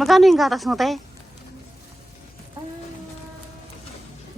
Magkano yung gatas mo, te?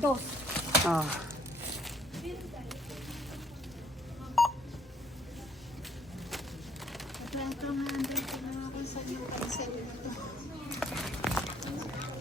Dos. Oh.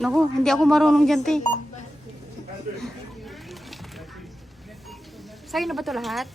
Naku, hindi ako marunong dyan, te. Sa'yo na ba ito lahat?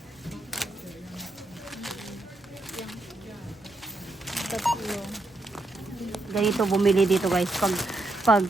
Tatlo. Ganito bumili dito, guys. Pag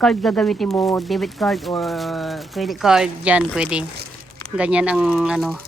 card gagamitin mo, debit card or credit card, dyan pwede. Ganyan ang ano,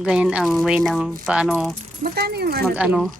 ganyan ang way ng paano Magkano yung ano?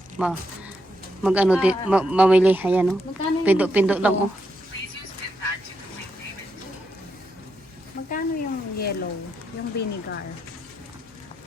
mamili. Ayan, oh. Magkano yung Pindot lang, oh. Magkano yung yellow? Yung vinegar?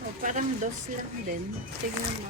Oh, parang dos lang din. Tignan mo.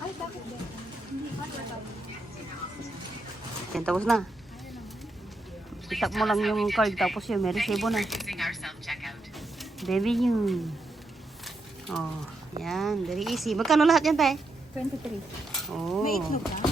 Ay, bakit din? Hindi pa Yan, tapos na. Itap mo lang yung card, tapos yun, may resibo na. Baby yun. Oh, yan. Very easy. Magkano lahat yan, tay? 23. Oh. May itlog lang?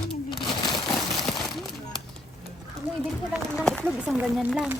Bumibili ko lang ng itlog, isang ganyan lang.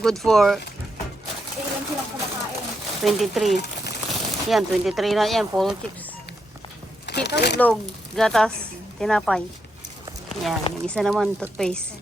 Good for Ilan silang kumakain? 23. Yan, 23 na yan. Polo chips. Chips, itlog, gatas, tinapay. Yan. Yung isa naman, toothpaste.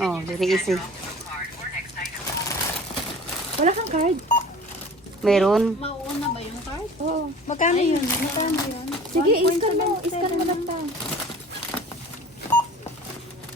Oh, very easy. Wala kang card? Meron. Mauuna ba yung card? Oo. Magkano yun? Magkano yun? Sige, iscan mo lang pa.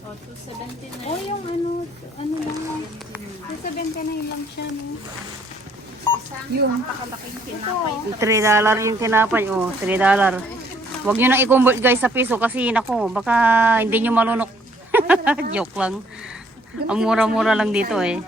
O, 270 na. Oh, yung ano lang. 279 lang siya, no? Yung Napakalaking tinapay. $3 yung tinapay. Oh, $3. Huwag nyo nang i-convert guys sa piso kasi nako, baka hindi nyo malunok. Joke lang. Ang mura-mura lang dito eh.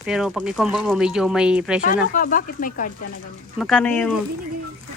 Pero pag i-convert mo, medyo may presyo Paano na. ka? Bakit may card ka na ganun? Magkano yung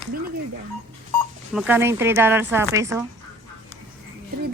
Binigay din. magkano yung $3 sa peso? $3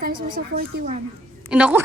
times mo sa 41. Naku.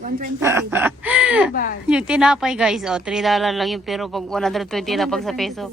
123. Diba? Yung tinapay guys, oh, $3 lang yun pero pag 120 na pag sa peso.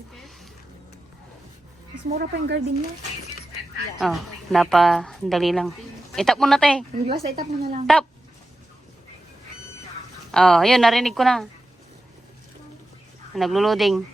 Mas mura pa yung gardenia. Oh, napadali lang. Itap mo na te. Yung basta itap mo na lang. Tap. Oh, ayun, narinig ko na. Naglo-loading.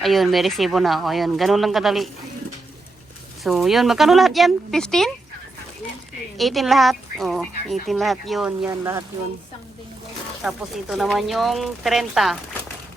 Ayun, may resibo na. Oh, ayun, ganun lang kadali. So, yun, magkano lahat yan? 15? 18 lahat. Oh, 18 lahat yun. Yan, lahat yun. Tapos ito naman yung 30.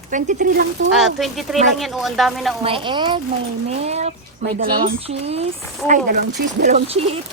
23 lang to. 23 lang yan. Oh, ang dami na. Oh. May egg, may milk, may May dalawang cheese. cheese. Oh. Ay, dalawang cheese, dalawang chips.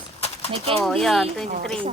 May candy. Oh, yan, 23.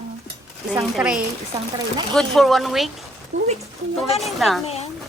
Isang 23. tray, isang tray. Good for 1 week. 2 weeks. 2 weeks na.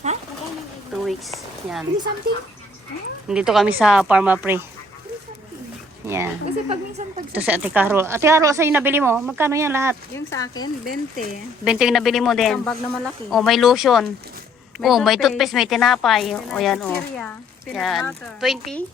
Ha? 2 weeks. Yan. 3 something? Nandito kami sa Parma Pre. Yan. Kasi pag minsan Ito si Ate Carol. Ate Carol, sa'yo nabili mo? Magkano yan lahat? yung sa akin, 20. 20 yung nabili mo din. Isang bag na malaki. Oh, may lotion. May Oh, may toothpaste. toothpaste, may tinapay. Oh, yan, oh. Pizzeria, peanut Yan. butter. 20?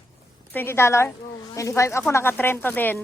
$20? 25? Ako naka-30 din.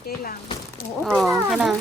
Kailang. Oh, okay na.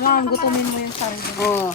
Kailangan gutumin mo yung sarili. Oh.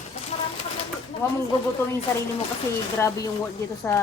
Huwag mong gugutumin yung sarili mo kasi grabe yung work dito sa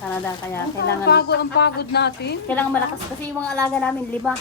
Canada. Kaya kailangan Ang pagod natin. kailangan malakas kasi yung mga alaga namin, 5.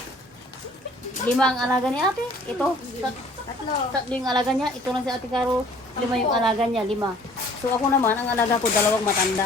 5 ang alaga ni ate. Ito, tatlo yung alaga niya. Ito lang si Ate Caro, 5 yung alaga niya, 5. So ako naman, ang alaga ko 2 matanda.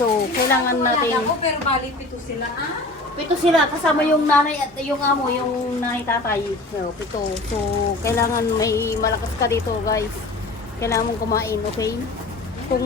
So, kailangan natin... pero bali 7 sila. 7 sila, kasama yung nanay at yung amo, yung nanay tatay. So, 7. So, kailangan may malakas ka dito, guys. Kailangan mong kumain, okay? Kung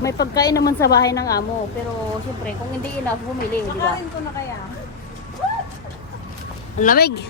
may pagkain naman sa bahay ng amo, pero siyempre, kung hindi enough, bumili, di ba? Kain ko na kaya. Ang lamig.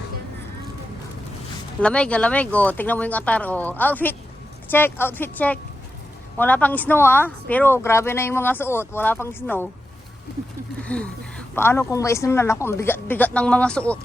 Lamig, ang lamig. Oh, tingnan mo yung atar. Oh, outfit check, outfit check. Wala pang snow pero grabe na yung mga suot. Wala pang snow. Paano kung may snow na? Naku, ang bigat-bigat ng mga suot.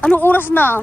Anong oras na?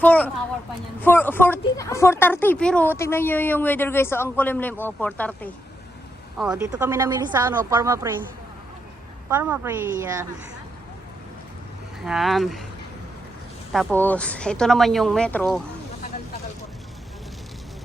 4:30 pero tingnan nyo yung weather guys. So, ang kulimlim. Oh, 4:30. Oh, dito kami namili sa Parma Pre. Parma Pre, yan. Yan. Tapos, ito naman yung metro.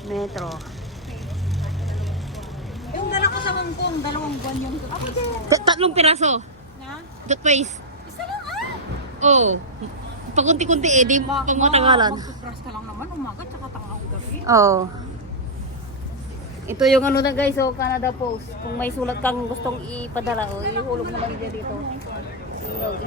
Metro. Yung dala ko sa Hong Kong, 2 buwan yung toothpaste ko. Tatlong piraso. Na? Toothpaste. Isa lang Oo. Pakunti-kunti eh, di pang matagalan. Mag-toothbrush ka lang naman, umaga, tsaka tanghali gabi. Oo. Ito yung ano na guys, so Canada Post. Kung may sulat kang gustong ipadala, o ihulog mo lang dyan dito.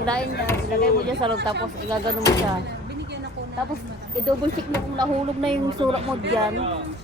Ilain niya, ilagay mo dyan sa loob, tapos igagano mo siya. Binigyan ako ng Tapos i-double check mo kung nahulog na yung sulat mo dyan.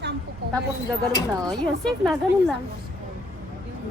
shampoo ko. Tapos gagano mo na, oh, yun, safe na, ganun lang.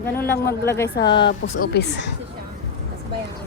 Ganun lang maglagay sa post office. Tapos bayaran.